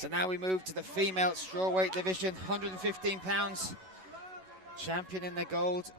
So now we move to the female strawweight division, 115 pounds. Champion in the gold,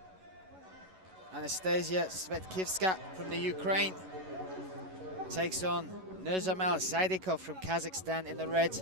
Anastasiya Svetitska from the Ukraine takes on Nurjamal Sadzykova from Kazakhstan in the red.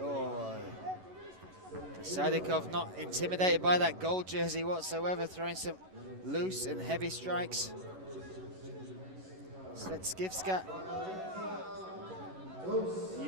Oh, Sadzykova not intimidated by that gold jersey whatsoever, throwing some loose and heavy strikes. Svetitska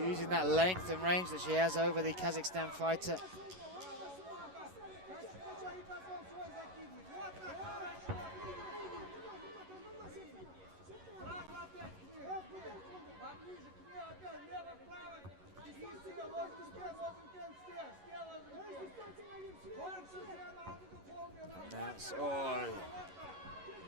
using that length and range that she has over the Kazakhstan fighter.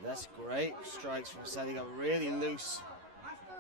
That's great strikes from Sadzykova, really loose,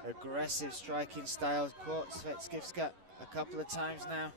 aggressive striking style. Caught Svetitska a couple of times now.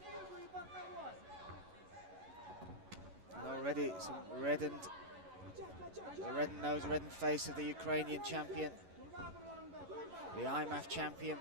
And already some reddened nose, reddened face of the Ukrainian champion, the IMAF champion.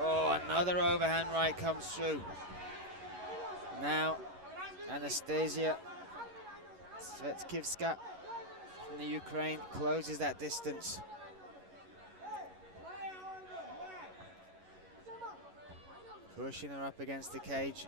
Oh, another overhand right comes through. Now, Anastasiya Svetitska from the Ukraine closes that distance. Pushing her up against the cage.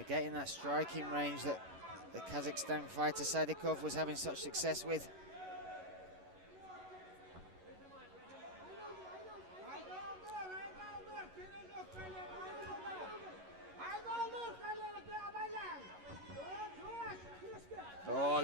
Negating that striking range that the Kazakhstan fighter Sadzykova was having such success with.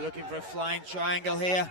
Looking for a flying triangle here.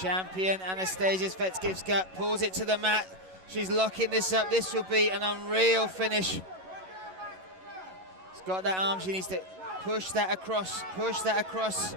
Champion Anastasiya Svetitska pulls it to the mat. She's locking this up. This will be an unreal finish. She's got that arm. She needs to push that across. Push that across.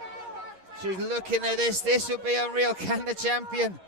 She's looking at this. This will be unreal. Can the champion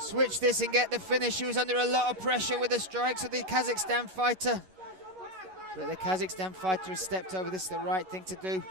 switch this and get the finish? She was under a lot of pressure with the strikes of the Kazakhstan fighter. But the Kazakhstan fighter has stepped over. This is the right thing to do.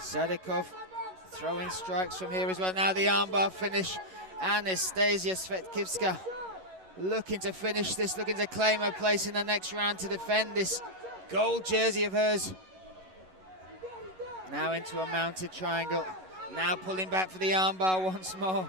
Sadzykova throwing strikes from here as well. Now the armbar finish. Anastasiya Svetitska looking to finish this, looking to claim her place in the next round to defend this gold jersey of hers. Now into a mounted triangle. Now pulling back for the armbar once more.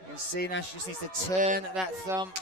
You can see now she just needs to turn that thumb.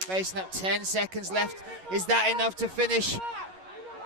Facing up, 10 seconds left. Is that enough to finish?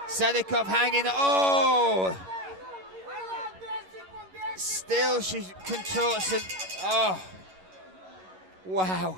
Sadzykova hanging. Oh! Still she contorts and oh! Wow.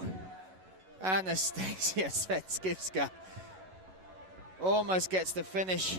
Anastasiya Svetitska almost gets the finish.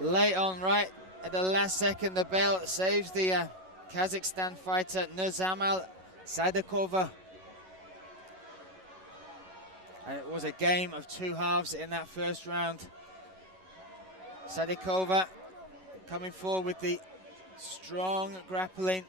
Late on, right at the last second, the bell saves the Kazakhstan fighter Nurjamal Sadzykova. And it was a game of two halves in that first round. Sadzykova coming forward with the strong grappling,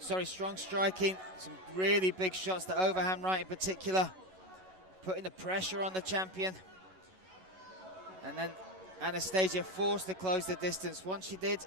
strong striking, some really big shots, the overhand right in particular, putting the pressure on the champion. And then Anastasiya forced to close the distance. Once she did,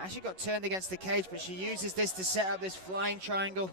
actually got turned against the cage, but she uses this to set up this flying triangle.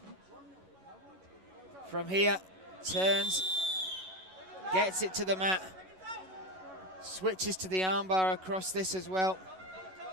From here, turns, gets it to the mat, switches to the armbar across this as well,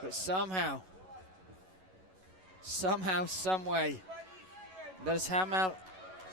but somehow, some way, Nurjamal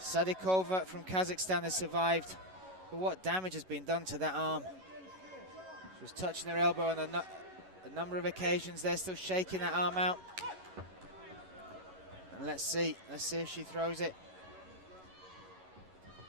Sadzykova from Kazakhstan has survived. But what damage has been done to that arm? She was touching her elbow on a number of occasions there, still shaking that arm out. And let's see if she throws it.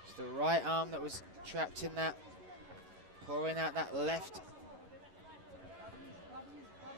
It's the right arm that was trapped in that, pouring out that left.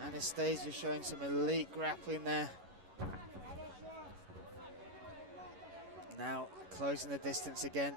Anastasiya showing some elite grappling there. Now closing the distance again.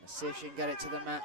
Let's see if she can get it to the mat.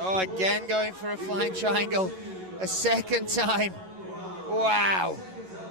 Oh, again going for a flying triangle, a second time. Wow.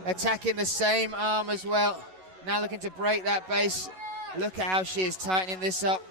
attacking the same arm as well. Now looking to break that base. Look at how she is tightening this up.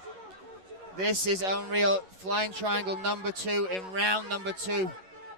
This is unreal. Flying triangle number 2 in round number 2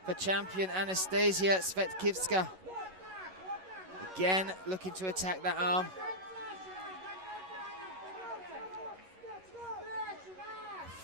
for champion Anastasiya Svetitska. Again, looking to attack that arm.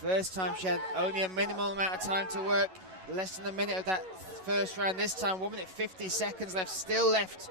First time she had only a minimal amount of time to work. Less than a minute of that first round. This time 1 minute 50 seconds left. Still left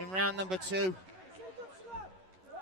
in round number 2.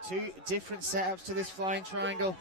2 different setups to this flying triangle.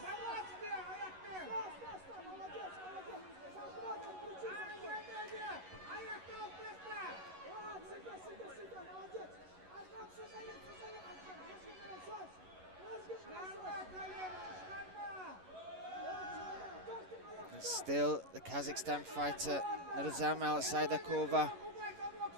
Still, the Kazakhstan fighter, Nurjamal Sadzykova,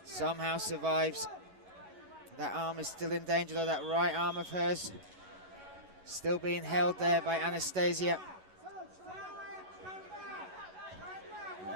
somehow survives. That arm is still in danger, though, that right arm of hers. Still being held there by Anastasiya.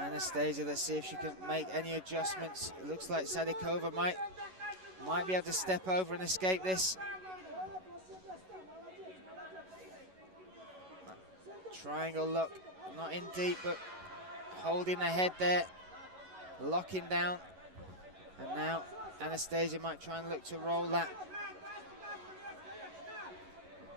Anastasiya, let's see if she can make any adjustments. It looks like Sadzykova might be able to step over and escape this. Triangle lock. Not in deep, but holding the head there, locking down. And now Anastasiya might try and look to roll that.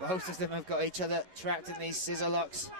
Both of them have got each other trapped in these scissor locks.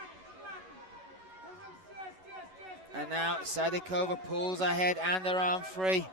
And now Sadzykova pulls her head and her arm free.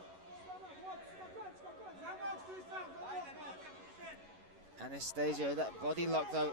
Anastasiya, that body lock though,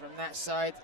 from that side.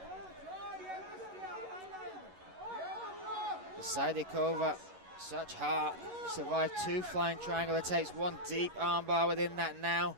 Sadzykova, such heart, survived 2 flying triangle attacks, 1 deep armbar within that now.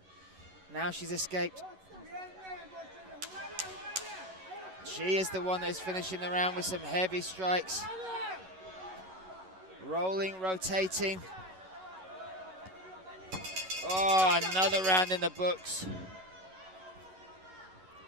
Now she's escaped. She is the one that is finishing the round with some heavy strikes. Rolling, rotating. Oh, another round in the books.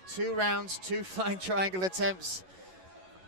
2 rounds, 2 flying triangle attempts.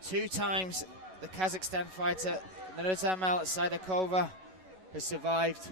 2 times the Kazakhstan fighter, Nurjamal Sadzykova, has survived.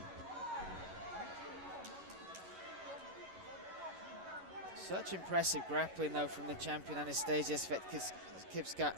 Such impressive grappling, though, from the champion Anastasiya Svetitska.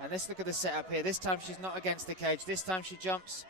And let's look at the setup here. This time she's not against the cage. This time she jumps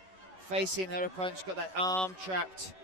facing her opponent. She's got that arm trapped.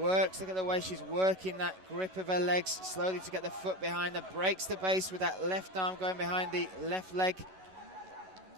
Works, look at the way she's working that grip of her legs slowly to get the foot behind her. Breaks the base with that left arm going behind the left leg.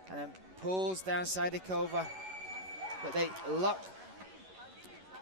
And then pulls down Sadzykova. But they lock.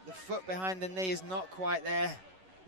The foot behind the knee is not quite there.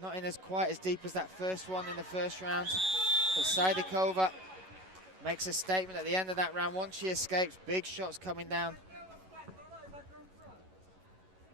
Not in as quite as deep as that first one in the first round. But Sadzykova makes a statement at the end of that round. Once she escapes, big shots coming down.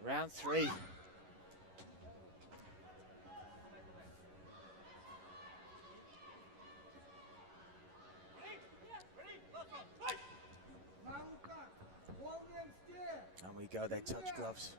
Round 3. And we go, they touch gloves.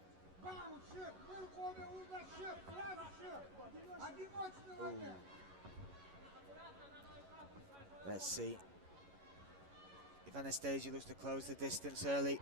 Ooh. Let's see if Anastasiya looks to close the distance early.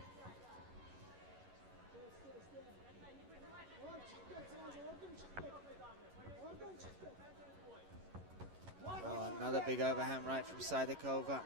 Oh, another big overhand right from Sadzykova.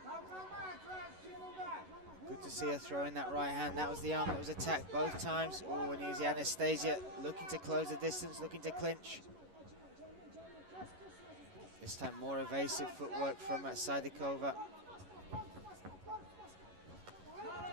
Good to see her throwing that right hand. That was the arm that was attacked both times. Oh, and here's the Anastasiya looking to close the distance, looking to clinch. This time more evasive footwork from Sadzykova.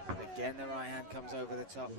And again the right hand comes over the top.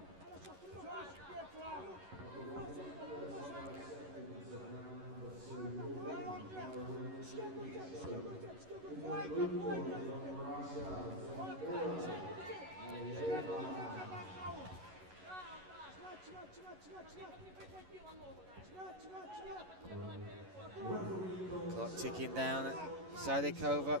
Clock ticking down. Sadzykova,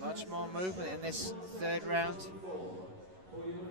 much more movement in this 3rd round.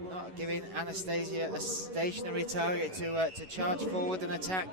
Not giving Anastasiya a stationary target to charge forward and attack.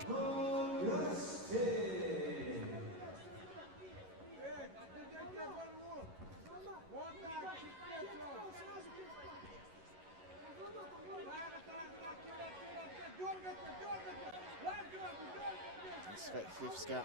Svetitska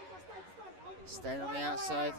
staying on the outside.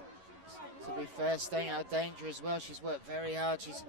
To be fair, staying out of danger as well. She's worked very hard. She's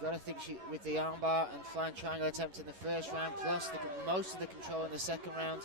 got to think with the armbar and flying triangle attempt in the first round, plus most of the control in the second round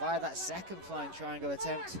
via that second flying triangle attempt.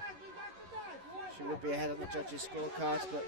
She would be ahead on the judges' scorecards, but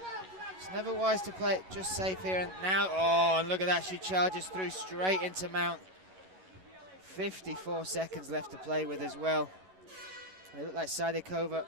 it's never wise to play it just safe here. And now, oh, and look at that, she charges through straight into mount. 54 seconds left to play with as well. It looked like Sadykova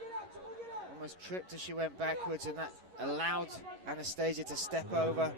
almost tripped as she went backwards, and that allowed Anastasia to step over.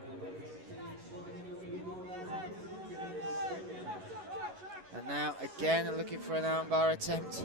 And now, again, looking for an armbar attempt.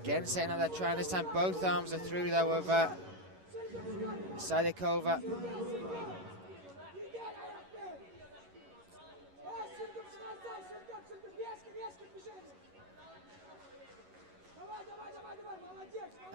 Again, setting up that try. This time, both arms are through, though, of Sадыкова.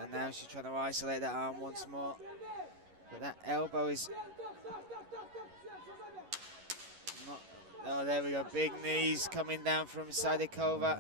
And now she's trying to isolate that arm once more. But that elbow is not... Oh, there we go. Big knees coming down from Sадыкова.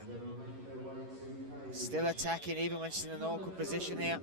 Still attacking even when she's in an awkward position here.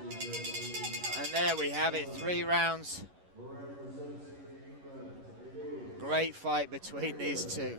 And there we have it, 3 rounds. Great fight between these two.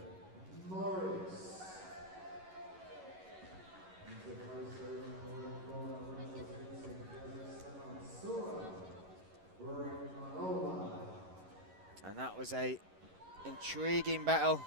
And that was a intriguing battle.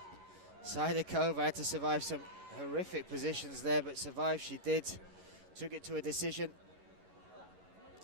Sадыкова had to survive some horrific positions there, but survive she did. Took it to a decision.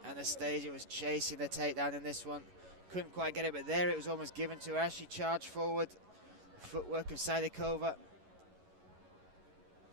Anastasia was chasing the takedown in this one. Couldn't quite get it, but there it was almost given to her as she charged forward. Footwork of Sадыкova.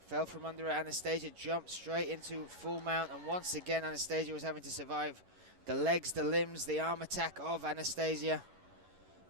Fell from under her. Anastasia jumped straight into full mount, and once again Anastasia was having to survive the legs, the limbs, the arm attack of Anastasia.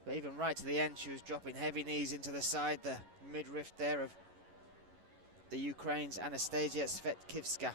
But even right to the end, she was dropping heavy knees into the side, the midriff there of the Ukraine's Anastasiya Svetitska.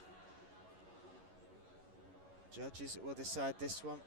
Judges will decide this one.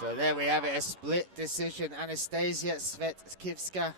So there we have it, a split decision. Anastasiya Svetitska